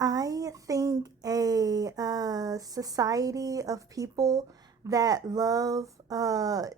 I think a society of people that love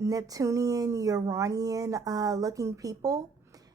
Neptunian, Uranian looking people.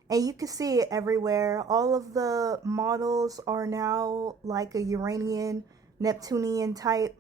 And you can see it everywhere. All of the models are now like a Uranian, Neptunian type,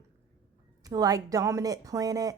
like dominant planet.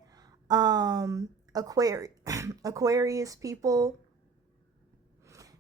Aquarius people,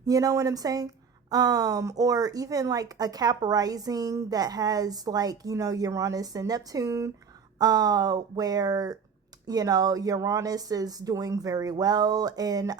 you know what I'm saying? Or even like a Cap rising that has like, Uranus and Neptune, where, Uranus is doing very well in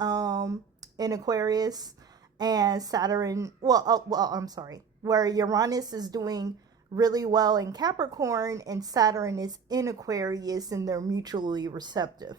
Aquarius, and Saturn, I'm sorry, where Uranus is doing really well in Capricorn and Saturn is in Aquarius, and they're mutually receptive.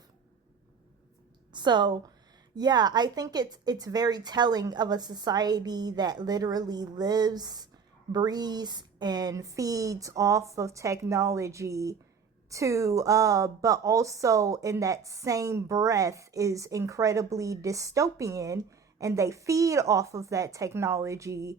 So, yeah, I think it's very telling of a society that literally lives, breathes, and feeds off of technology to but also in that same breath is incredibly dystopian, and they feed off of that technology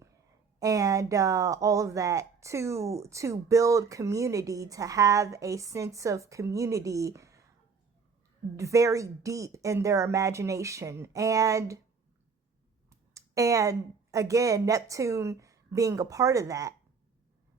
and all of that to build community, to have a sense of community very deep in their imagination. And again, Neptune being a part of that.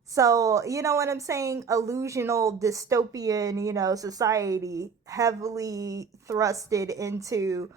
So, you know what I'm saying? Illusional dystopian, society heavily thrusted into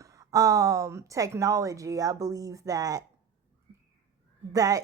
technology. I believe that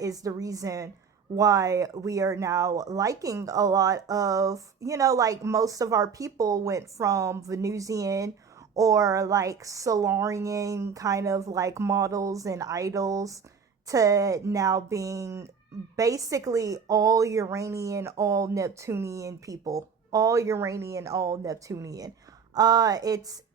is the reason why we are now liking a lot of, like most of our people went from Venusian or like Solarian kind of like models and idols to now being basically all Uranian, all Neptunian people. All Uranian, all Neptunian. It's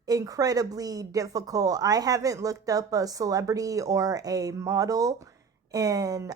incredibly difficult. I haven't looked up a celebrity or a model in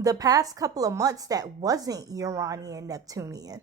the past couple of months that wasn't Uranian Neptunian.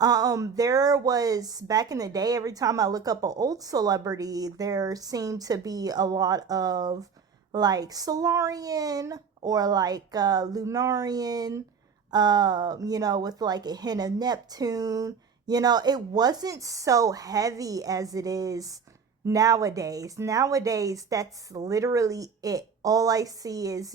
There was back in the day, every time I look up an old celebrity, there seemed to be a lot of like Solarian or like Lunarian, with like a hint of Neptune. It wasn't so heavy as it is nowadays. Nowadays, that's literally it. All I see is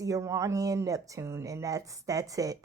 Uranian Neptune, and that's it.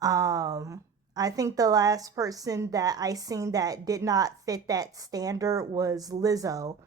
I think the last person that I seen that did not fit that standard was Lizzo.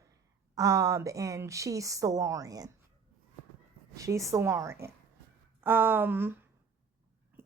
And she's Solarian. She's Solarian. Um,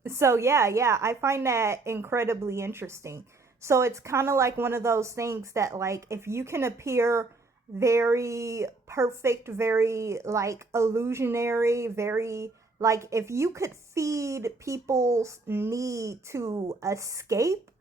so yeah, I find that incredibly interesting. So it's kind of like one of those things that, like, if you can appear very perfect, very like illusionary, very like, if you could feed people's need to escape,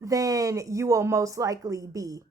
then you will most likely be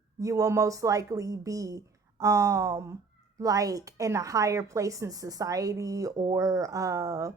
like in a higher place in society, or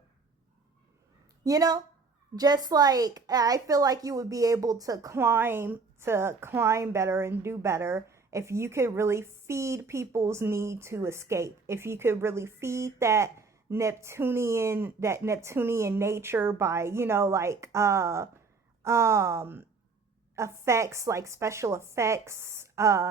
you know just like, I feel like you would be able to climb better and do better if you could really feed people's need to escape, if you could really feed that Neptunian nature by, like um effects, like special effects,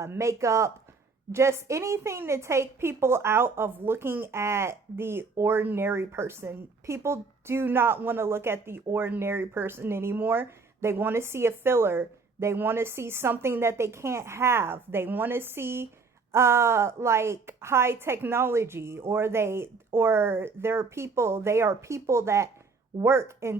makeup, just anything to take people out of looking at the ordinary person. People do not want to look at the ordinary person anymore. They want to see a filler. They want to see something that they can't have. They want to see like high technology, or they are people that work in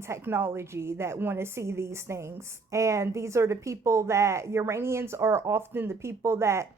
technology that want to see these things. And these are the people that Uranians are often the people that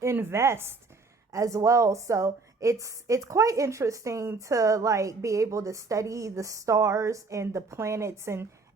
invest as well. So it's quite interesting to like be able to study the stars and the planets,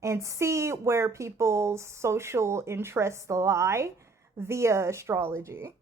and see where people's social interests lie via astrology.